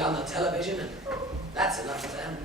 see on the television, and that's enough for them.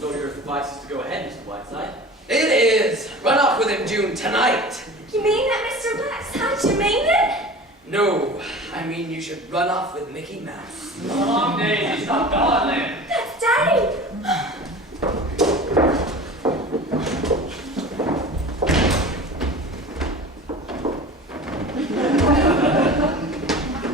So your advice is to go ahead, Mr. Whiteside? It is! Run off with him, June, tonight! You mean that, Mr. Blackside? You mean it? No, I mean you should run off with Mickey Mouse. Long days, stop darling. That's Daddy!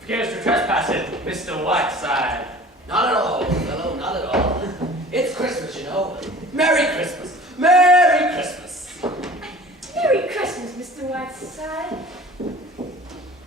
Forgive us for trespassing, Mr. Whiteside. Not at all, fellow, not at all. It's Christmas, you know. Merry Christmas! Merry Christmas! Merry Christmas, Mr. Whiteside.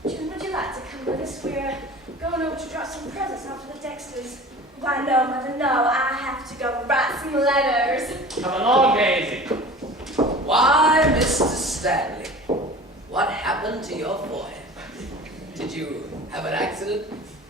June, would you like to come with us? We're going over to drop some presents off to the Dexters. Why, no, Mother, no. I have to go write some letters. Come along, Daisy. Why, Mr. Stanley, what happened to your forehead? Did you have an accident?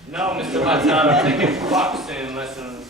No, Mr. Whiteside, I'm taking boxing lessons.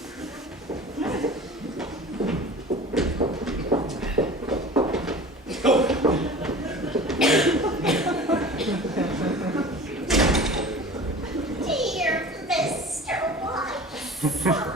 Dear Mr. Whiteside,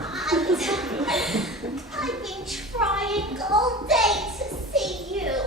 I've been trying all day to see you.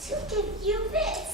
To give you this.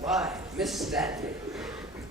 Why, Miss Stanley,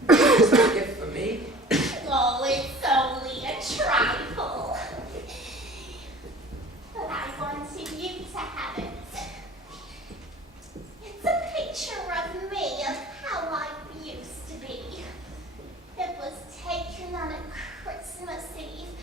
is this a gift for me? Oh, it's only a trifle. But I wanted you to have it. It's a picture of me, of how I used to be. It was taken on a Christmas Eve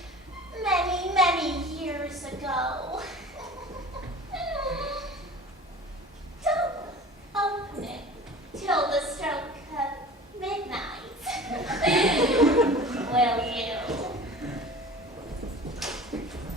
many, many years ago. Don't open it till the stroke of midnight. Will you?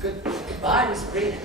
Goodbye, Miss Brina.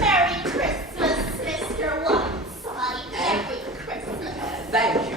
Merry Christmas, Mr. Whiteside. Merry Christmas. Thank you.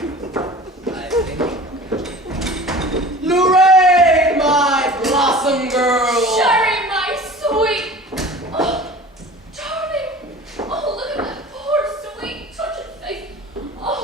I think. Lorraine, my blossom girl! Sherry, my sweet. Oh, darling. Oh, look at that poor, sweet, touching face. Oh,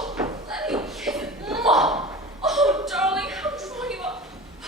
let me kiss it. Mom. Oh, darling, how dry you are.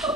Oh,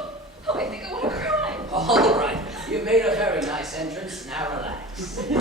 I think I want to cry. All right, you made a very nice entrance. Now relax.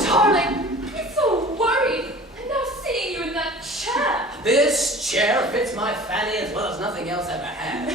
Darling, I'm so worried. I'm now seeing you in that chair. This chair fits my fanny as well as nothing else ever has.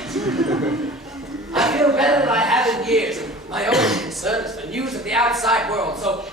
I feel better than I have in years, and my only concern is the news of the outside world. So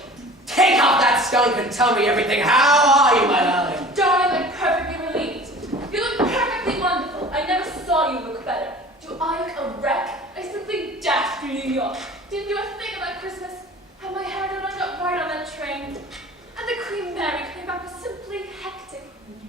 take off that skunk and tell me everything. How are you, my darling? Darling, I'm perfectly relieved. You look perfectly wonderful. I never saw you look better. Do I look a wreck? I simply dashed through New York. Didn't do a thing about Christmas. Had my hair done, I got right on that train. And the Queen Mary came back was simply hectic.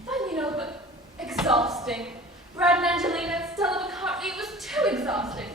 Fun, you know, but exhausting. Brad and Angelina, Stella McCartney, it was too exhausting.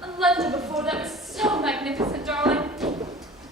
And London before that was so magnificent, darling.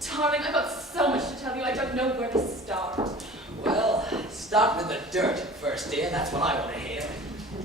Darling, I've got so much to tell you, I don't know where to start. Well, start with the dirt first, dear. That's what I want to hear.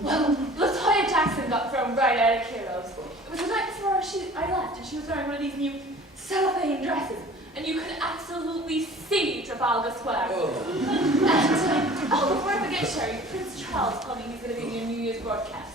Well, Latoya Jackson got thrown right out of Kiros. It was the night before I left, and she was wearing one of these new cellophane dresses, and you could absolutely see Trafalgar Square. Oh. And, before I forget, Sherry, Prince Charles told me he's going to be in your New Year's broadcast.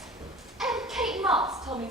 And Kate Moss told me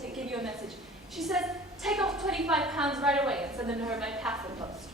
to give you a message. She says, take off £25 right away and send them to her by parcel post.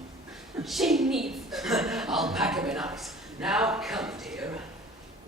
She needs them. I'll pack them in ice. Now come, dear.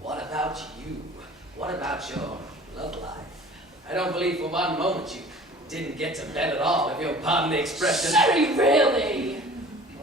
What about you? What about your love life? I don't believe for one moment you didn't get to bed at all, if you'll pardon the expression. Sherry, really?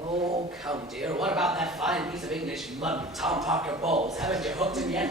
Oh, come, dear. What about that fine piece of English mud, Tom Parker Bowles? Haven't you hooked him yet?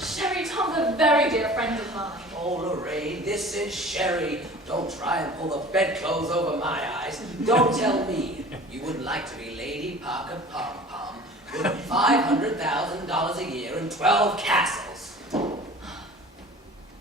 Sherry, Tom's a very dear friend of mine. Oh, Lorraine, this is Sherry. Don't try and pull the bedclothes over my eyes. Don't tell me you wouldn't like to be Lady Parker Pom-Pom with $500,000 a year and 12 castles.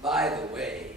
By the way,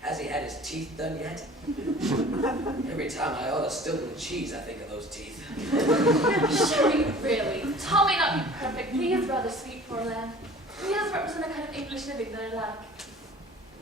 has he had his teeth done yet? Every time I order Stilton cheese, I think of those teeth. Sherry, really? Tom may not be perfect, but he is rather sweet, poor lamb. He does represent a kind of English living that I like.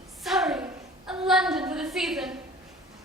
Surrey and London for the season.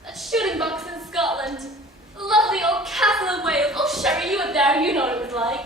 That shooting box in Scotland. A lovely old castle in Wales. Oh, Sherry, you were there. You know what it was like.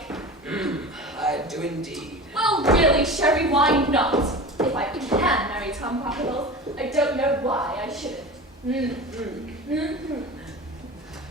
I do indeed. Well, Oh, really, Sherry, why not? If I can marry Tom Pocketbles, I don't know why I shouldn't.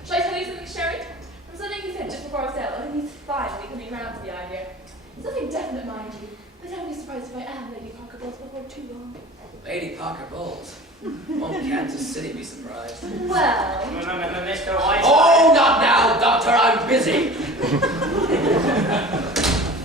Shall I tell you something, Sherry? From something he said just before our sale, I think he's finally coming around to the idea. It's nothing definite, mind you, but don't be surprised if I am Lady Pocketbles before too long. Lady Parker Bowles. Won't Kansas City be surprised? Well, Mr. White. Oh, not now, Doctor, I'm busy.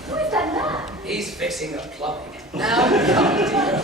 who is that man? He's fixing the plumbing. Now, come, dear.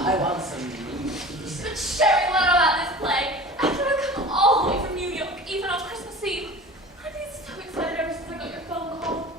I want some news. But Sherry, what about this play? After I've come all the way from New York, even on Christmas Eve, I've been so excited ever since I got your phone call.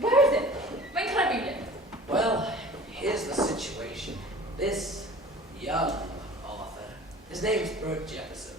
Where is it? When can I read it? Well, here's the situation. This young author, his name's Bert Jefferson,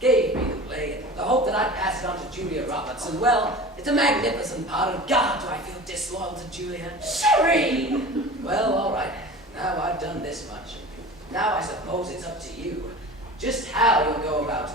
gave me the play in the hope that I'd pass it on to Julia Roberts. And well, it's a magnificent part, and God, do I feel disloyal to Julia. Sherry! Well, all right. Now I've done this much. Now I suppose it's up to you. Just how you'll go about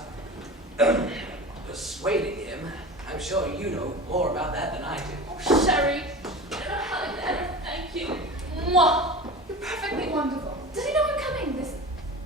persuading him. I'm sure you know more about that than I do. Oh, Sherry, I don't know how to ever thank you. Mwah! You're perfectly wonderful. Does he know I'm coming, this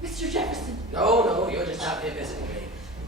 Mr. Jefferson? No, you're just out here visiting me.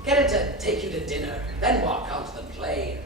Get him to take you to dinner, then walk on to the play.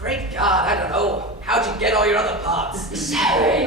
Great God, I don't know. How'd you get all your other parts? Sherry!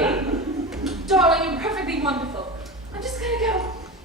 Darling, you're perfectly wonderful. I'm just gonna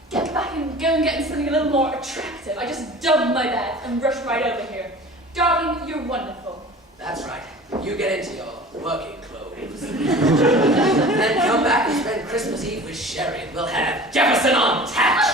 get back and go and get something a little more attractive. I just dumped my bag and rushed right over here. Darling, you're wonderful. That's right. You get into your working clothes. Then come back and spend Christmas Eve with Sherry, and we'll have Jefferson on tap.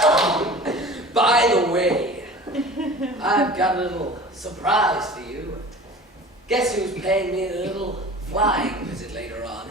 By the way, I've got a little surprise for you. Guess who's paying me a little flying visit later on?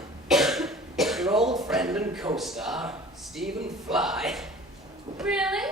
Your old friend and co-star, Stephen Fly. Really?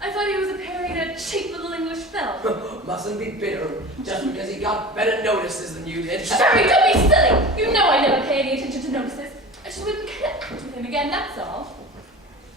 I thought he was appearing in a cheap little English film. Mustn't be bitter just because he got better notices than you did. Sherry, don't be silly! You know I never pay any attention to notices. I just wouldn't get to act with him again, that's all.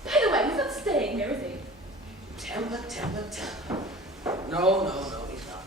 By the way, he's not staying here, is he? Temper. No, he's not.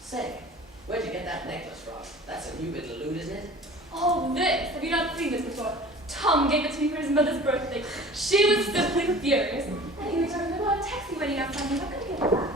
Say, where'd you get that necklace from? That's a new bit of loot, isn't it? Oh, this! Have you not seen this before? Tom gave it to me for his mother's birthday. She was simply furious. And he returned to go on a taxi waiting outside. He's not going to get it back.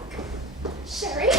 Sherry,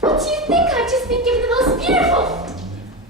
what do you think? I've just been given the most beautiful.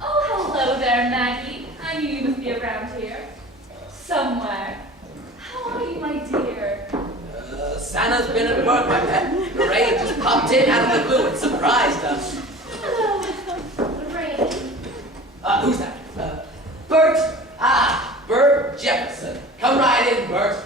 Oh, hello there, Maggie. I knew you must be around here. Somewhere. How are you, my dear? Santa's been at work, my pet. Lorraine just popped in out of the blue and surprised us. Hello, Lorraine. Who's that? Bert. Bert Jefferson. Come right in, Bert.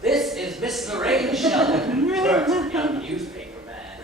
This is Miss Lorraine Sheldon. Bert, young newspaper man.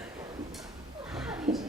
How do you do?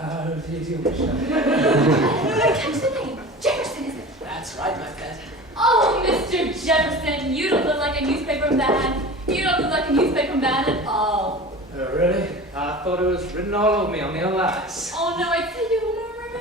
How do you do, Sheldon? I catch the name. Jefferson, is it? That's right, my pet. Oh, Mr. Jefferson, you don't look like a newspaper man. You don't look like a newspaper man at all. Really? I thought it was written all over me on the lights. Oh no, I'd say you were more of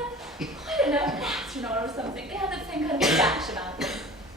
I don't know, an astronaut or something. They have that same kind of dash about them.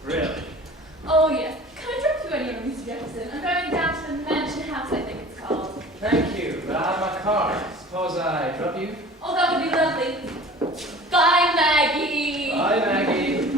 Really? Oh yes. Can I drop you anywhere, Mr. Jefferson? I'm going down to the Mansion House, I think it's called. Thank you. I have my car. Suppose I drop you? Oh, that would be lovely. Bye, Maggie. Bye, Maggie.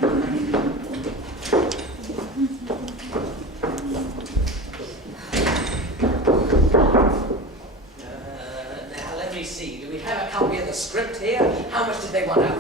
Now let me see. Do we have a copy of the script here? How much did they want out